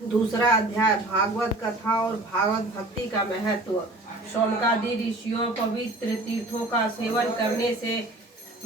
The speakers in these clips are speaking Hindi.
दूसरा अध्याय भागवत कथा और भागवत भक्ति का महत्व। शौनकादि ऋषियों पवित्र तीर्थों का सेवन करने से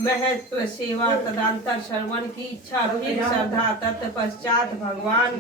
महत्व, सेवा, तदंतर श्रवण की इच्छा, फिर श्रद्धा, तत्पश्चात भगवान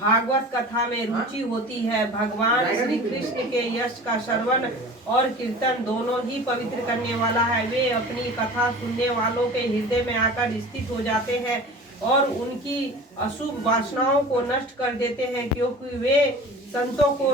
भागवत कथा में रुचि होती है। भगवान श्री कृष्ण के यश का श्रवण और कीर्तन दोनों ही पवित्र करने वाला है। वे अपनी कथा सुनने वालों के हृदय में आकर स्थित हो जाते हैं और उनकी अशुभ वासनाओं को नष्ट कर देते हैं, क्योंकि वे संतों को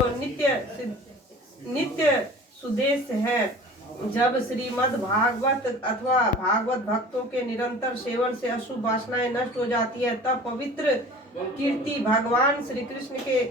नित्य सुदेश है। जब श्रीमद् भागवत अथवा भागवत भक्तों के निरंतर सेवन से अशुभ वासनाएं नष्ट हो जाती है, तब पवित्र कीर्ति भगवान श्री कृष्ण के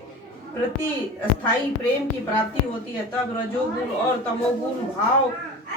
प्रति स्थायी प्रेम की प्राप्ति होती है। तब रजोगुण और तमोगुण भाव,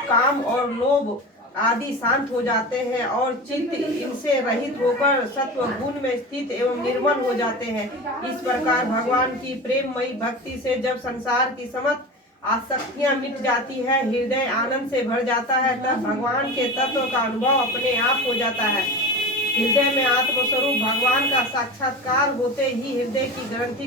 काम और लोभ आदि शांत हो जाते हैं और चित्त इनसे रहित होकर सत्व गुण में स्थित एवं निर्मल हो जाते हैं। इस प्रकार भगवान की प्रेममयी भक्ति से जब संसार की समस्त आसक्तियां मिट जाती है, हृदय आनंद से भर जाता है, तब भगवान के तत्व का अनुभव अपने आप हो जाता है। हृदय में आत्मस्वरूप भगवान का साक्षात्कार होते ही हृदय की ग्रंथि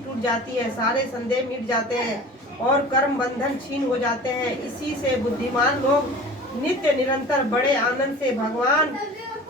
टूट जाती है, सारे संदेह मिट जाते हैं और कर्म बंधन छीन हो जाते हैं। इसी से बुद्धिमान लोग नित्य निरंतर बड़े आनंद से भगवान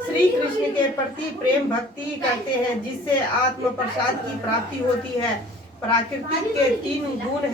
श्री कृष्ण के प्रति प्रेम भक्ति करते हैं, जिससे आत्म प्रसाद की प्राप्ति होती है। प्राकृतिक के तीन गुण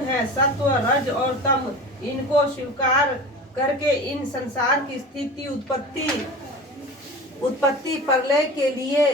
है सत्व, रज और तम। इनको स्वीकार करके इन संसार की स्थिति, उत्पत्ति प्रलय के लिए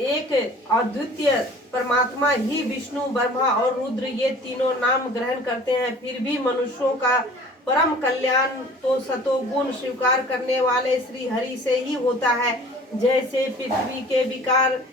एक अद्वितीय परमात्मा ही विष्णु, ब्रह्मा और रुद्र ये तीनों नाम ग्रहण करते हैं। फिर भी मनुष्यों का परम कल्याण तो सतोगुण स्वीकार करने वाले श्री हरि से ही होता है। जैसे पृथ्वी के विकार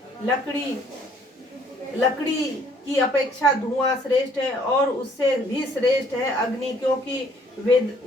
लकड़ी की अपेक्षा धुआं श्रेष्ठ है और उससे भी श्रेष्ठ है अग्नि, क्योंकि वेद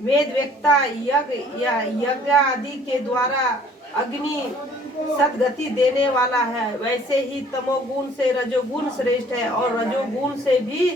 वेत्ता यज्ञ आदि के द्वारा अग्नि सदगति देने वाला है। वैसे ही तमोगुण से रजोगुण श्रेष्ठ है और रजोगुण से भी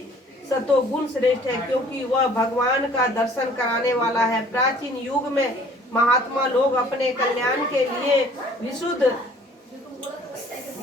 सतोगुण श्रेष्ठ है, क्योंकि वह भगवान का दर्शन कराने वाला है। प्राचीन युग में महात्मा लोग अपने कल्याण के लिए विशुद्ध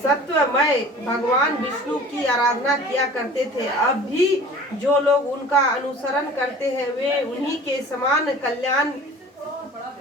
सत्वमय भगवान विष्णु की आराधना किया करते थे। अब भी जो लोग उनका अनुसरण करते हैं वे उन्हीं के समान कल्याण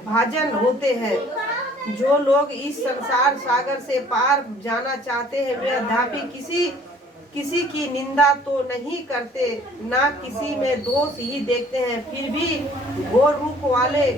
भाजन होते हैं। जो लोग इस संसार सागर से पार जाना चाहते हैं वे अद्यापि किसी की निंदा तो नहीं करते, ना किसी में दोष ही देखते हैं। फिर भी घोर रूप वाले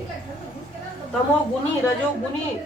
तमोगुणी, रजोगुणी,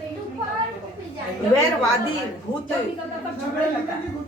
वैरवादी भूत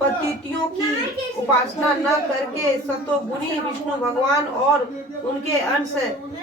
पतितियों की उपासना न करके सतोगुणी विष्णु भगवान और उनके अंश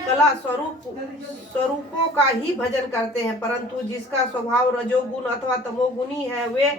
कला स्वरूपों का ही भजन करते हैं। परंतु जिसका स्वभाव रजोगुण अथवा तमोगुणी है वे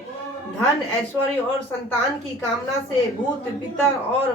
धन, ऐश्वर्य और संतान की कामना से भूत, पितर और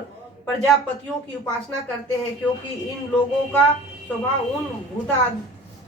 प्रजापतियों की उपासना करते हैं, क्योंकि इन लोगों का स्वभाव उन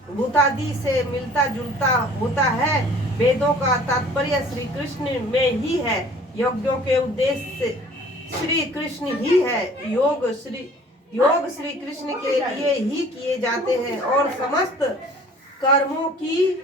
भूतादि से मिलता जुलता होता है। वेदों का तात्पर्य श्री कृष्ण में ही है, यज्ञों के उद्देश्य श्री कृष्ण ही है, योग श्री कृष्ण के लिए ही किए जाते हैं और समस्त कर्मों की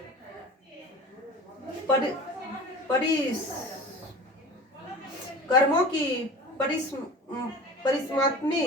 परिसमाप्ति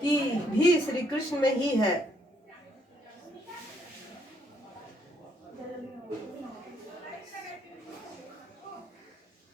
की भी श्री कृष्ण में ही है।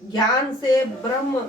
ज्ञान से ब्रह्म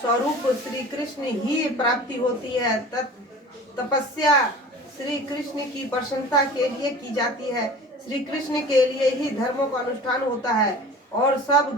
स्वरूप श्री कृष्ण ही प्राप्ति होती है। तपस्या श्री कृष्ण की प्रसन्नता के लिए की जाती है। श्री कृष्ण के लिए ही धर्मों का अनुष्ठान होता है और सब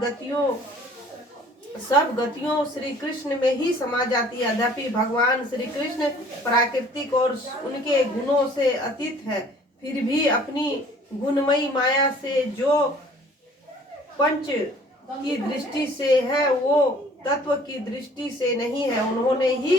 गतियों श्री कृष्ण में ही समा जाती है। अद्यापि भगवान श्री कृष्ण प्राकृतिक और उनके गुणों से अतीत है। फिर भी अपनी गुणमयी माया से जो पंच की दृष्टि से है वो तत्व की दृष्टि से नहीं है। उन्होंने ही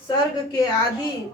सर्ग के आदि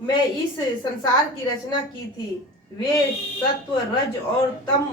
में इस संसार की रचना की थी। वे सत्व, रज और तम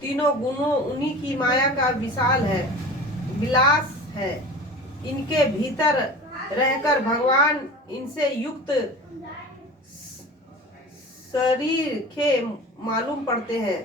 तीनों गुणों उन्हीं की माया का विलास है। इनके भीतर रहकर भगवान इनसे युक्त शरीर के मालूम पड़ते हैं।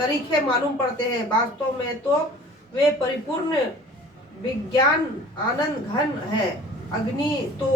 सरीखे मालूम पड़ते हैं। वास्तव में तो वे परिपूर्ण विज्ञान आनंद घन है। अग्नि तो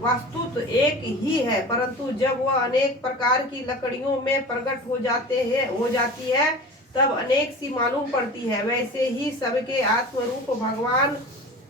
वास्तुत एक ही है, परंतु जब वह अनेक प्रकार की लकड़ियों में प्रकट हो जाती है तब अनेक सी मालूम पड़ती है। वैसे ही सबके आत्मरूप भगवान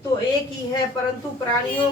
तो एक ही है, परंतु प्राणियों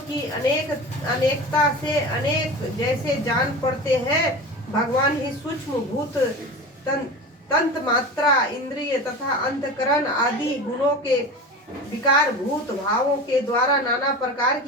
की अनेकता से अनेक जैसे जान पड़ते हैं। भगवान ही सूक्ष्म भूत तंत्र मात्रा इंद्रिय तथा अंतकरण आदि गुणों के विकार भूत भावों के द्वारा नाना प्रकार की